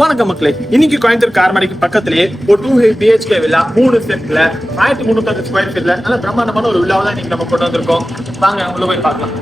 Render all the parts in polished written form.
வணக்கம் மக்களே, இன்னைக்கு கோயம்புத்தூர் கார்மடைக்கு பக்கத்திலேயே ஒரு 2 BHK வில்லா 3 சென்ட்ல 1350 ஸ்கொயர் ஃபீட்ல நல்ல பிரம்மாண்டமான ஒரு வில்லாவை தான் இன்னைக்கு நம்ம கொண்டு வந்திருக்கோம். வாங்க உள்ள போய் பார்க்கலாம்.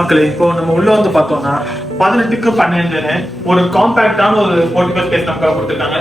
மக்களே, இப்போ நம்ம உள்ள வந்து பார்த்தோம்னா 18க்கு 12 ஒரு காம்பாக்டான ஒரு போர்ட்டிகல் ஸ்பேஸ் நமக்கு கொடுத்துருக்காங்க.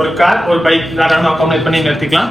ஒரு கார், ஒரு பைக் தாராளமாக அகாமடேட் பண்ணி நிறுத்திக்கலாம்.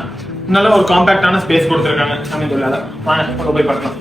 நல்ல ஒரு காம்பாக்டான ஸ்பேஸ் கொடுத்துருக்காங்க. நம்ம இந்த உள்ளாத வாங்க போய் பார்க்கலாம்.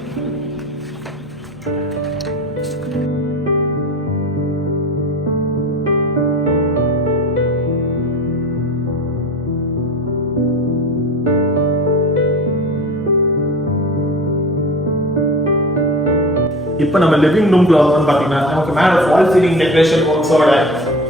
இப்போ நம்ம லிவிங் ரூம்ல வந்து பாத்தீங்கன்னா நமக்கு மேல ஃபால் சீலிங் டெக்கரேஷன் ஒர்க்ஸோட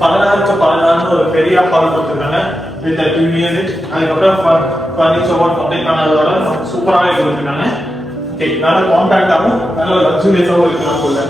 16க்கு 16 ஒரு பெரிய ஹால் கொடுத்துருக்காங்க. வித் டிவி யூனிட், அதுக்கப்புறம் ஃபர்னிச்சர் ஒர்க் கம்ப்ளீட் பண்ணதோட சூப்பராகவே கொடுத்துருக்காங்க. ஓகே, நல்ல காம்பாக்டாகவும் நல்ல லக்ஸுரியஸாகவும் இருக்கு நமக்குள்ள.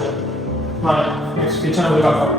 நெக்ஸ்ட் கிச்சன் வந்து பார்க்கலாம்.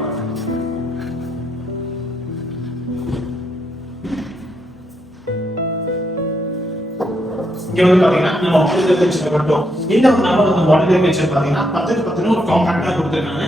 இங்க வந்து பாத்தீங்கன்னா நம்ம மாடுலர் கிச்சன் மட்டும் இந்த நம்ம மாடுலர் கிச்சன் பாத்தீங்கன்னா 10க்கு 10 ஒரு காம்பாக்டா கொடுத்திருக்காங்க.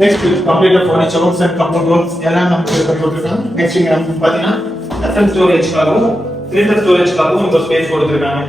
Next complete furniture works and cupboard works எல்லாம் நமக்கு கொடுத்திருக்காங்க. நெக்ஸ்ட் இங்க நமக்கு பாத்தீங்கன்னா எஸ்எம் ஸ்டோரேஜ்க்காகவும் சிலிண்டர் ஸ்டோரேஜ்க்காகவும் இந்த ஸ்பேஸ் கொடுத்திருக்காங்க.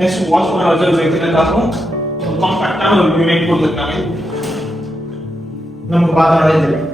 நெக்ஸ்ட் வாஷ் பண்ண வச்சிருக்கிறதுக்காகவும் ஒரு காம்பாக்டான ஒரு யூனிட் கொடுத்திருக்காங்க. நமக்கு பார்த்தாலே தெரியும்.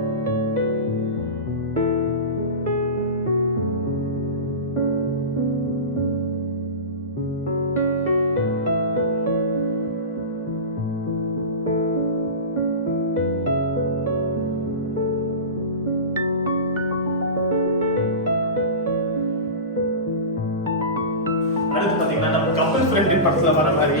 அடுத்து பாத்தீங்கன்னா நம்ம கப்பல் ஃப்ரெண்ட்லி படத்துல வர மாதிரி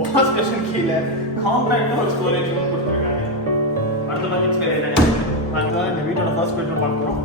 வாஷ் பேஷன் கீழே காம்பாக்டா ஒரு ஸ்டோரேஜ் ரூம் கொடுத்துருக்காங்க. அடுத்த மாதிரி சரி என்னங்க, நாங்கள் இந்த வீட்டோட ஃபர்ஸ்ட் பெட்ரூம் பார்க்குறோம்.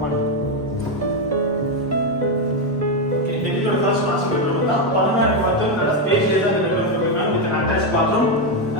ஓகே, இந்த வீட்டோட ஃபர்ஸ்ட் மாஸ்டர் பெட்ரூம் தான் 16 பாத்ரூம், நல்ல ஸ்பேஷியஸா இந்த பெட்ரூம் கொடுத்துருக்காங்க. With an attached bathroom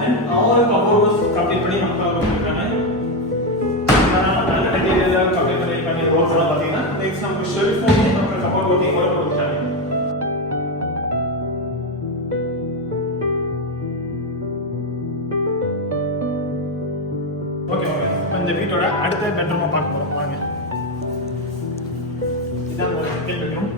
and all cupboards complete பண்ணி நமக்கு கொடுத்துருக்காங்க. நல்ல மெட்டீரியல் கம்ப்ளீட் பண்ணி ரோட்ஸ் எல்லாம் பாத்தீங்கன்னா நெக்ஸ்ட் நமக்கு ஷெல்ஃப் நமக்கு கபோர்ட் ஒர்க்கிங் கூட கொடுத்துருக்காங்க. ஓகே, இந்த வீட்டோட அடுத்த பெட்ரூமை பார்க்க போறோம். வாங்க, இதான் ஒரு செகண்ட் பெட்ரூம்.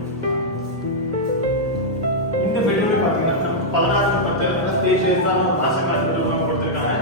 இந்த பெட்ரூம் பாத்தீங்கன்னா நமக்கு 16க்கு 10 நல்ல ஸ்பேஷியஸான ஒரு மாஸ்டர் கிளாஸ் பெட்ரூம் கொடுத்துருக்காங்க.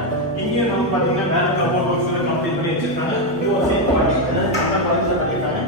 இங்கேயும் நமக்கு பாத்தீங்கன்னா மேல கபோர்ட் ஒர்க்ஸ் கம்ப்ளீட் பண்ணி வச்சிருக்காங்க. இது ஒரு சேம் பாடி எல்லாம் பர்னிச்சர் பண்ணிருக்காங்க.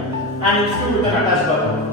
And it's with an attached bathroom.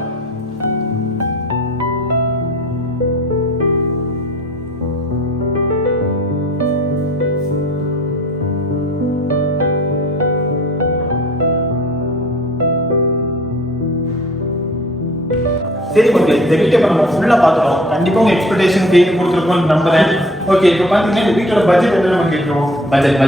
சரி மக்களே, இந்த வீட்டை நம்ம ஃபுல்லா பாத்துறோம். கண்டிப்பா உங்க எக்ஸ்பெக்டேஷன் கேட்டு கொடுத்துருக்கோம் நம்புறேன். ஓகே, இப்போ பாத்தீங்கன்னா இந்த வீட்டோட பட்ஜெட் என்ன நம்ம கேட்கிறோம். பட்ஜெட்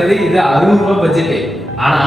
வந்து இது 60 ரூபாய் பட்ஜெட். ஆனா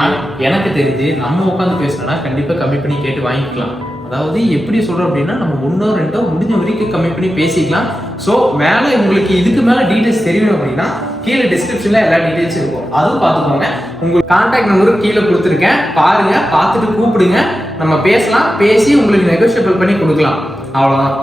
எனக்கு தெரிஞ்சு நம்ம உட்காந்து பேசணும்னா கண்டிப்பா கம்மி பண்ணி கேட்டு வாங்கிக்கலாம். அதாவது எப்படி சொல்றோம் அப்படின்னா, நம்ம 1 2 முடிஞ்ச வரைக்கும் கம்மி பண்ணி பேசிக்கலாம். ஸோ மேலே உங்களுக்கு இதுக்கு மேலே டீடைல்ஸ் தெரியணும் அப்படின்னா கீழே டிஸ்கிரிப்ஷன்ல எல்லா டீடைல்ஸும் இருக்கும், அதுவும் பார்த்துக்கோங்க. உங்களுக்கு கான்டாக்ட் நம்பரும் கீழே கொடுத்துருக்கேன், பாருங்க, பார்த்துட்டு கூப்பிடுங்க, நம்ம பேசலாம். பேசி உங்களுக்கு நெகோஷியபிள் பண்ணி கொடுக்கலாம். அவ்வளோதான்.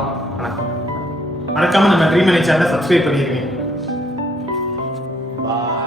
மறக்காம நம்ம ட்ரீம் மணி சேனலை சப்ஸ்கிரைப் பண்ணிருக்கீங்க. பாய்.